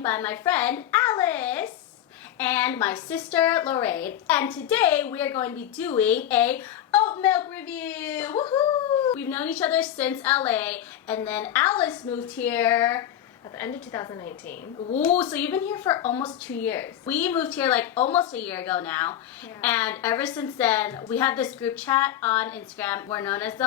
joined by my friend Alice and my sister Lorraine. And today we are going to be doing a oat milk review. Woohoo! We've known each other since LA, and then Alice moved here at the end of 2019. Ooh, so you've been here for almost 2 years. We moved here like almost a year ago now. Yeah. And ever since then, we have this group chat on Instagram. We're known as the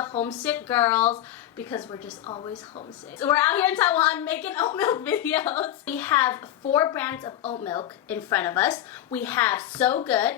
Homesick Girls because we're just always homesick. So we're out here in Taiwan making oat milk videos. We have 4 brands of oat milk in front of us. We have So Good,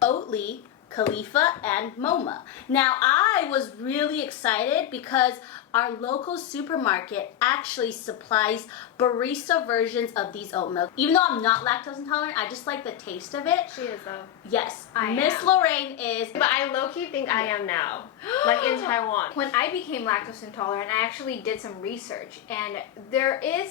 Oatley, Calafia, and Moma. Now, I was really excited because our local supermarket actually supplies barista versions of these oat milk. Even though I'm not lactose intolerant, I just like the taste of it. She is though. Yes, Miss Lorraine is. But I low-key think I am now, like in Taiwan. When I became lactose intolerant, I actually did some research, and there is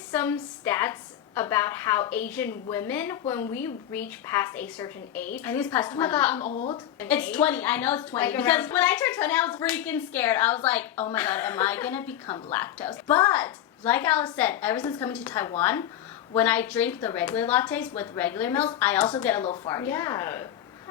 some stats about how Asian women, when we reach past a certain age, I think it's past 20. Oh my god, I'm old. It's 20. I know it's 20 like because when I turned 20, I was freaking scared. I was like, oh my god, am I gonna become lactose? But like Alice said, ever since coming to Taiwan, when I drink the regular lattes with regular milk, I also get a little farty. Yeah.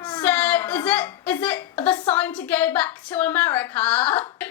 So is it the sign to go back to America?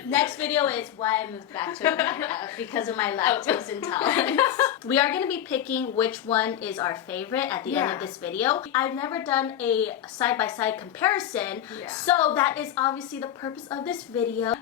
Next video is why I moved back to America because of my lactose intolerance. We are going to be picking which one is our favorite at the end of this video. I've never done a side-by-side comparison, so that is obviously the purpose of this video.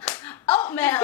Oat milk!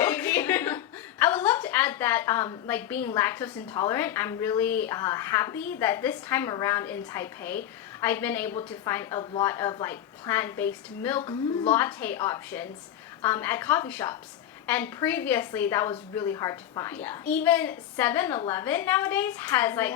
I would love to add that, like being lactose intolerant, I'm really happy that this time around in Taipei, I've been able to find a lot of like plant-based milk latte options at coffee shops. And previously that was really hard to find. Yeah. Even 7-Eleven nowadays has like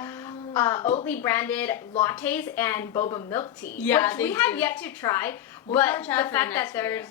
Oatley branded lattes and boba milk tea, which we have yet to try. But the fact that there's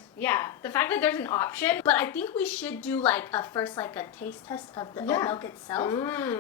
the fact that there's an option. But I think we should do like a first like a taste test of the oat milk itself,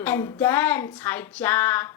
and then 才加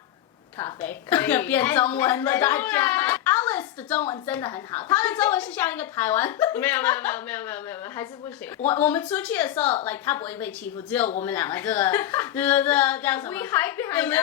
咖啡，变中文了大家。Alice 的中文真的很好，她的中文是像一个台湾。没有，还是不行。我们出去的时候 ，like 她不会被欺负，只有我们两个这个叫什么 We hide behind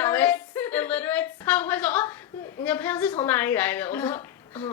illiterates。他们会说哦，你的朋友是从哪里来的？我说，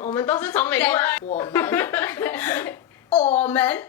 我们都是从美国来。我们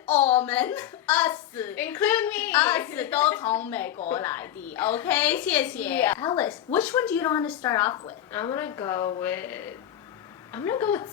us include me us 都从美国来的 ，OK， 谢谢。Alice, which one do you want to start off with? I'm gonna go with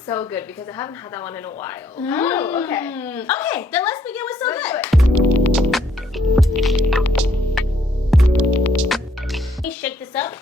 So Good because I haven't had that one in a while. Oh, okay. Okay, then let's begin with So Good. Let me shake this up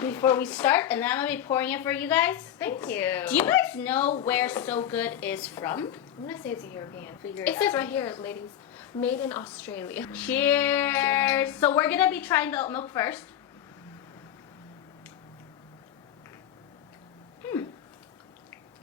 before we start, and then I'm gonna be pouring it for you guys. Thank you. Do you guys know where So Good is from? I'm gonna say it's European. It says right here, ladies, made in Australia. Cheers. So we're gonna be trying the oat milk first.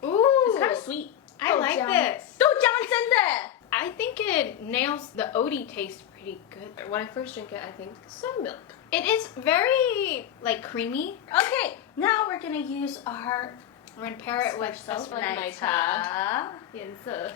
Ooh, it's kind of sweet. I like this. 豆浆真的 I think it nails the oaty taste pretty good. When I first drink it, I think soy milk. It is very like creamy. Okay, now we're gonna use our. We're gonna pair it with soap奶茶颜色.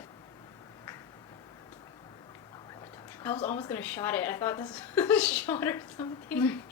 I was almost gonna shot it. I thought this was a shot or something.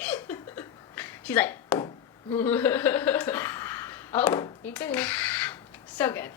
She's like, oh, you finished. So good.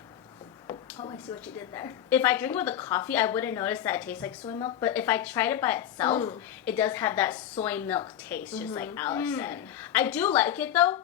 Oh, I see what you did there. If I drink with a coffee, I wouldn't notice that it tastes like soy milk. But if I tried it by itself, it does have that soy milk taste, just like Alice said. I do like it though.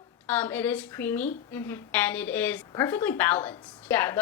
It is creamy and it is perfectly balanced. Yeah,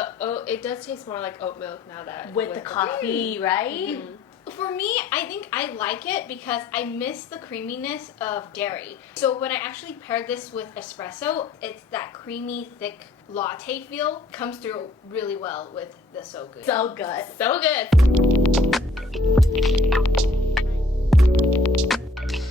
it does taste more like oat milk now that with the coffee, right? For me, I think I like it because I miss the creaminess of dairy. So when I actually pair this with espresso, it's that creamy, thick latte feel comes through really well with the So Good. So good. So good.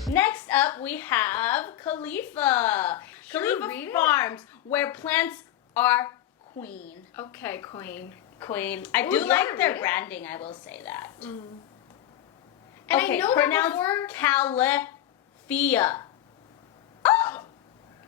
Next up, we have Calafia. Calafia Farms, where plants are queen. Okay, queen. Queen. I do like their branding, I will say that. And okay, I know pronounced that Calafia. Oh!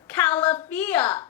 Calafia.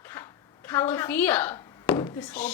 Calafia. This whole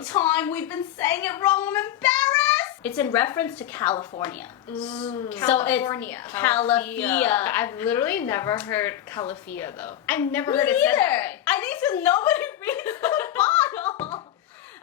time we've been saying it wrong. I'm embarrassed. It's in reference to California. Mm. So it's California. Calafia. I've literally never heard Calafia though. I've never Me heard it said either. that way. I think it's 'cause nobody reads the bottle.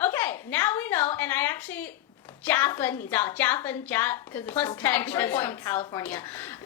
Okay, now we know, and I actually 加分, 你知道, 加分, 加 'Cause it's plus from 10 because it's from California.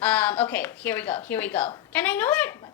California. Okay, here we go. And I know that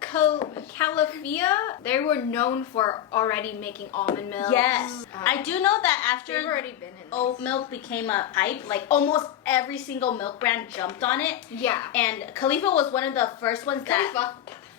Calafia, they were known for already making almond milk. Yes. I do know that They've after already been in oat this. milk became a hype, like almost every single milk brand jumped on it. Yeah. And Califia was one of the first ones that...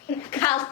Califia.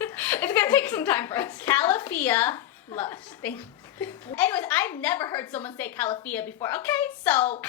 It's gonna take some time for us. Calafia. Anyways, I've never heard someone say Calafia before. Okay, so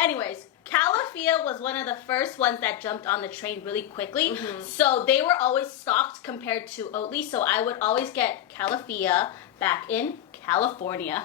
anyways, Calafia was one of the first ones that jumped on the train really quickly. So they were always stocked compared to Oatley. So I would always get Calafia back in California.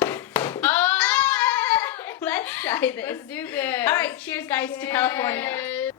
Oh! Let's try this. Let's do this. All right, cheers, guys, to California.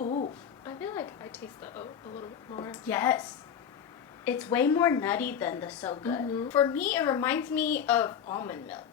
Ooh, I feel like I taste the oat a little bit more. yes. It's way more nutty than the So Good. For me, it reminds me of almond milk.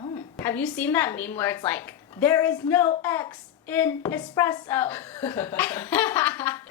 Oh. Have you seen that meme where it's like, there is no X in espresso?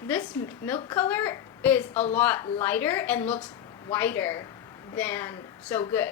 This milk color is a lot lighter and looks whiter than So Good.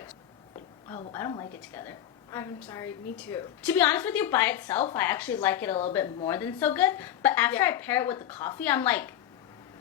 Oh, I don't like it together. I'm sorry, me too. To be honest with you, by itself, I actually like it a little bit more than So Good. But after Yeah. I pair it with the coffee, I'm like,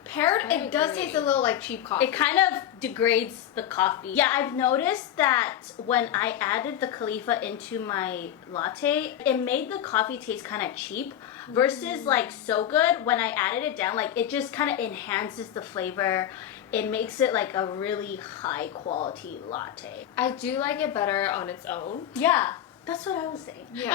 Paired, I it does agree. taste a little like cheap coffee. it kind of degrades the coffee. Yeah, I've noticed that when I added the Califia into my latte, it made the coffee taste kind of cheap. Versus like So Good, when I added it down, like it just kind of enhances the flavor. It makes it like a really high quality latte. I do like it better on its own. Yeah, that's what I was saying. Yeah.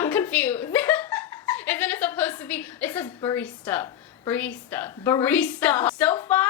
I'm confused. Isn't it supposed to be? It says barista. Barista. So far,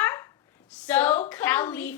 so Califia.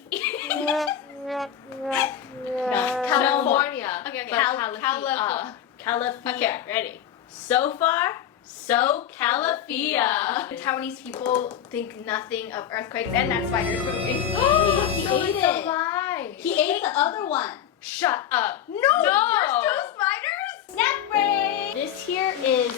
California. Okay, But Calafia. Calafia. Okay, ready. So far, so Calafia. Taiwanese people think nothing of earthquakes, and that's why there's moving. He So ate it's a it. lie. He ate the other one. Shut up. No, No. there's two spiders. Snack break. This here is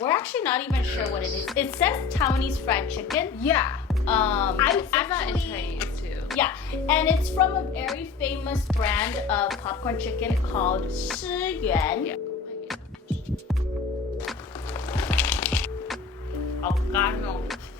we're actually not even sure what it is. It says Taiwanese fried chicken. Yeah. I It says that in Chinese too. yeah, and it's from a very famous brand of popcorn chicken called Shi Yuan. Yeah.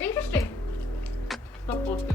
Interesting. Does it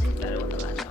taste better with the latte?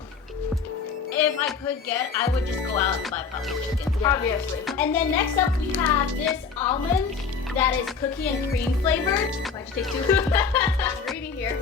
If I could get, I would just go out and buy popcorn chicken. Yeah. Obviously. And then next up we have this almond that is cookie and cream flavored. Why'd you take two? I'm reading here.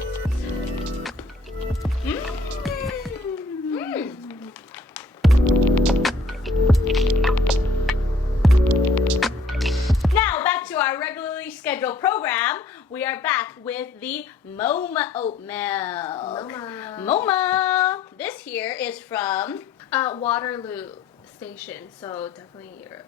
Now back to our regularly scheduled program. We are back with the Moma oat milk. Moma. This here is from Waterloo Station, so definitely Europe.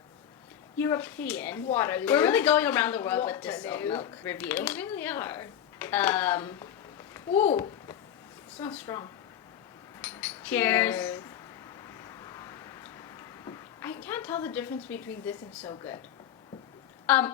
European. Waterloo. We're really going around the world with this oat Waterloo. milk review. We really are. Ooh. Smells strong. Cheers. I can't tell the difference between this and So Good.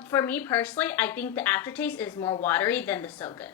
For me personally, I think the aftertaste is more watery than the So Good.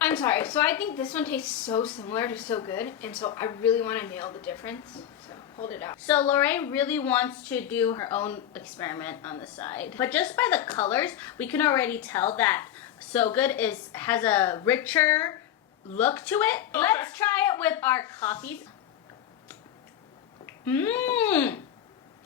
I'm sorry. So I think this one tastes so similar to So Good, and so I really want to nail the difference. So hold it out. So Lorraine really wants to do her own experiment on the side. But just by the colors, we can already tell that So Good has a richer look to it. Let's try it with our coffees.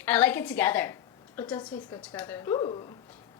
I like it together. It does taste good together. Ooh.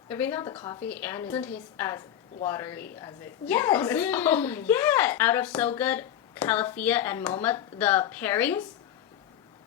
If we got the coffee and it doesn't taste as watery as it Yes. on its own. Yeah. Out of So Good, Calafia, and Moma, the pairings,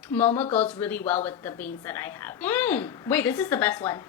Moma goes really well with the beans that I have. Wait, this is the best one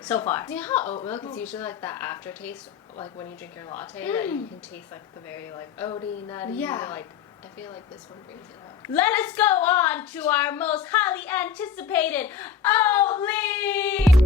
so far. You know how oat milk is usually like that aftertaste, like when you drink your latte, that you can taste like the very like oaty, nutty. Yeah. Like I feel like this one brings it up. Let us go on to our most highly anticipated Oatley!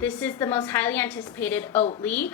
This is the most highly anticipated Oatley.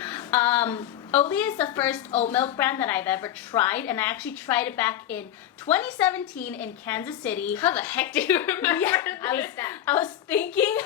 Oatley is the first oat milk brand that I've ever tried, and I actually tried it back in 2017 in Kansas City. How the heck do you remember this? I was thinking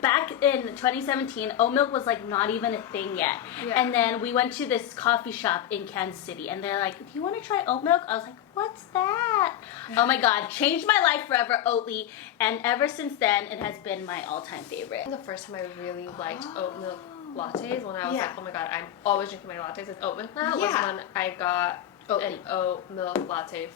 back in 2017, oat milk was like not even a thing yet. Yeah. And then we went to this coffee shop in Kansas City, and they're like, "Do you want to try oat milk?" I was like, "What's that?" Oh my god, changed my life forever, Oatley. And ever since then, it has been my all-time favorite. The first time I really liked oat milk lattes, when I was like, oh my god, I'm always drinking my lattes with oat milk now, was when I got an oat milk latte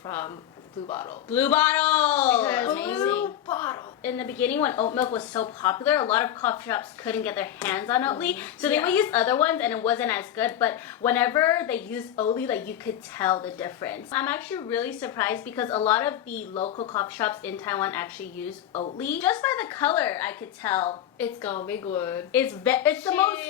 from Blue Bottle. Blue Bottle! Because Blue Bottle. In the beginning, when oat milk was so popular, a lot of coffee shops couldn't get their hands on Oatley, so they would use other ones, and it wasn't as good. But whenever they used Oatley, like, you could tell the difference. I'm actually really surprised because a lot of the local coffee shops in Taiwan actually use Oatley. Just by the color, I could tell It's gonna be good. it's the most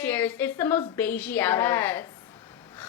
cheers. It's the most beigey out of,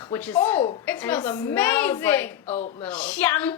which is It smells And it amazing. smells like oat milk. 香.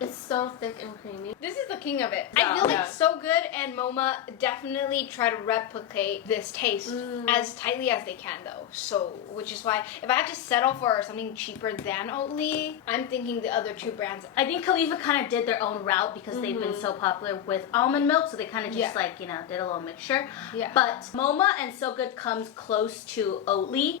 It's so thick and creamy. This is the king of it. Yeah. I feel like Yeah. So Good and Moma definitely try to replicate this taste as tightly as they can, though. So, which is why if I had to settle for something cheaper than Oatley, I'm thinking the other two brands. I think Calafia kind of did their own route because they've been so popular with almond milk, so they kind of just like, you know, did a little mixture. Yeah. But Moma and So Good comes close to Oatley.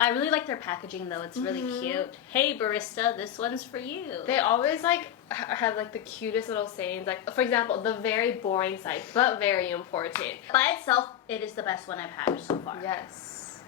I really like their packaging though, it's really cute. Hey barista, this one's for you. They always like have like the cutest little sayings, like for example, the very boring side, but very important. By itself, it is the best one I've had so far. Yes.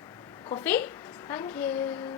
Coffee? Thank you.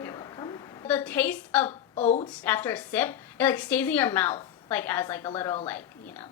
You're welcome. The taste of oats after a sip, it like stays in your mouth, like as like a little like, you know.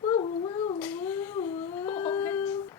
Woo, woo, woo.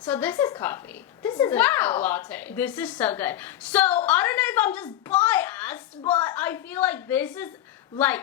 So this is coffee. This is a Wow. latte. This is so good. So I don't know if I'm just biased, but I feel like this is like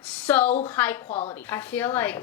so high quality. I feel like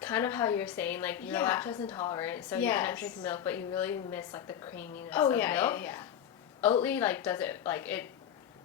kind of how you're saying, like you're Yeah. lactose intolerant, so you can't drink milk, but you really miss like the creaminess Oh of yeah, milk. yeah. Oatley like does it like it.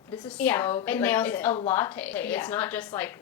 This is Yeah, so it good. nails It's it. a latte. Yeah. It's not just like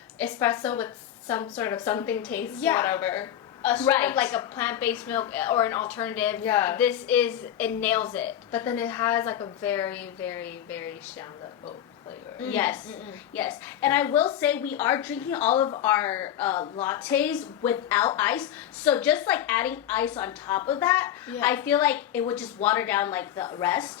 espresso with some sort of something taste, whatever. A sort Right. of like a plant-based milk or an alternative. Yeah. It nails it. But then it has like a very, very, very strong oat flavor. Yes, yes. And I will say we are drinking all of our lattes without ice. So just like adding ice on top of that, I feel like it would just water down like the rest.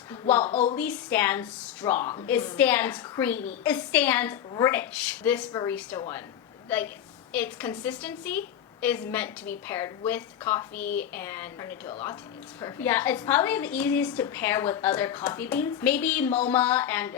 While Oatley stands strong. It stands creamy. It stands rich. This barista one, like its consistency is meant to be paired with coffee and turned into a latte. It's perfect. Yeah, it's probably the easiest to pair with other coffee beans. Maybe Moma and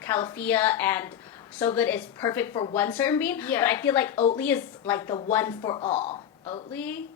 Calafia and So Good is perfect for one certain bean. Yeah. But I feel like Oatley is like the one for all. Oatley,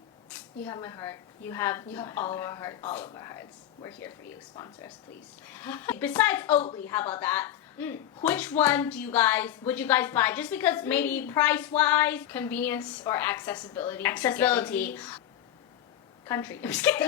You have my heart. you have all of our hearts. All of our hearts. We're here for you. Sponsor us, please. Besides Oatley, how about that? Which one would you guys buy? Just because maybe price wise, Convenience or accessibility. accessibility, country. I'm just kidding.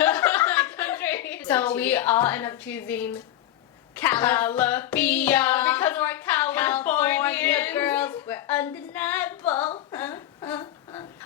Country. So we all end up choosing Calafia because we're California Californians. girls, we're undeniable.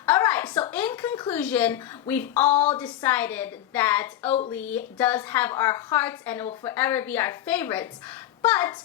All right, so in conclusion, we've all decided that Oatley does have our hearts and it will forever be our favorites. But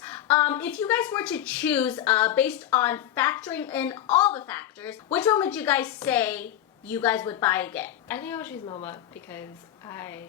if you guys were to choose based on factoring in all the factors, which one would you guys say you guys would buy again? I think I would choose Moma because I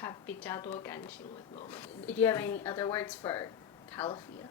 have 比较多感情 with Moma. Do you have any other words for Calafia?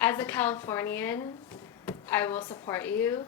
As a Californian, I will support you.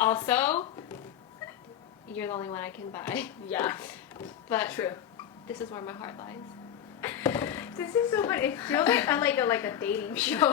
Also, you're the only one I can buy. Yeah, But true. this is where my heart lies. This is so funny. It feels like a dating show.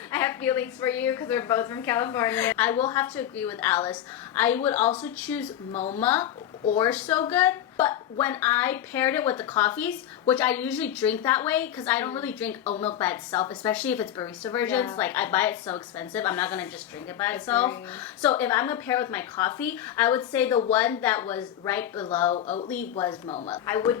I have feelings for you because we're both from California. I will have to agree with Alice. I would also choose Moma or So Good. But when I paired it with the coffees, which I usually drink that way because I don't really drink oat milk by itself, especially if it's barista versions. Yeah. Like I buy it so expensive, I'm not gonna just drink it by itself. Agreed. So if I'm gonna pair it with my coffee, I would say the one that was right below Oatley was Moma. I would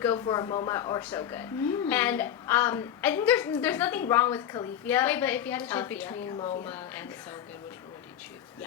go for a Moma or So Good. And I think there's nothing wrong with Calafia. Wait, but if you had to choose Calafia. between Moma and So Good, which one would you choose? Yeah.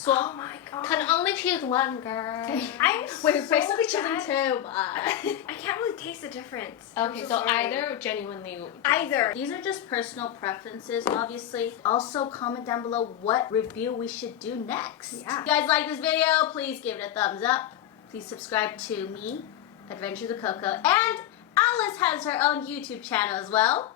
So Oh my god. can only choose one, girl. I'm We're so basically choosing bad. 2. I can't really taste the difference. I'm Okay, so sorry. either genuinely. Either. These are just personal preferences, obviously. Also, comment down below what review we should do next. Yeah. If you guys like this video, please give it a thumbs up. Please subscribe to me, Adventures with CoCo, and Alice has her own YouTube channel as well.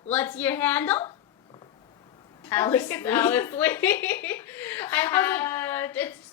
What's your handle? Alice It's Lee. Alice Lee. I had it's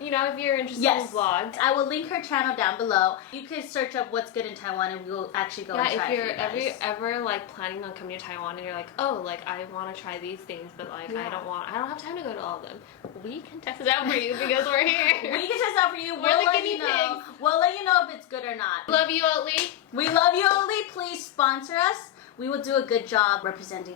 you know, if you're interested in vlogs. I will link her channel down below. You could search up what's good in Taiwan, and we'll actually go and try if it you're for you guys. ever like planning on coming to Taiwan and you're like, oh, like I want to try these things, but like I don't have time to go to all of them. We can test it out for you because we're here. We can test out for you. We're We'll the let guinea you know. We'll let you know if it's good or not. Love you, Oatley. We love you, Oatley. Please sponsor us. We will do a good job representing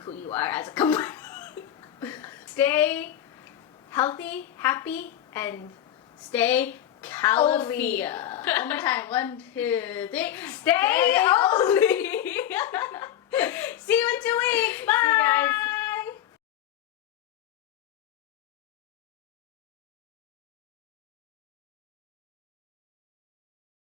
who you are as a company. Stay healthy, happy, and Stay Calafia. One more time. 1, 2, 3. stay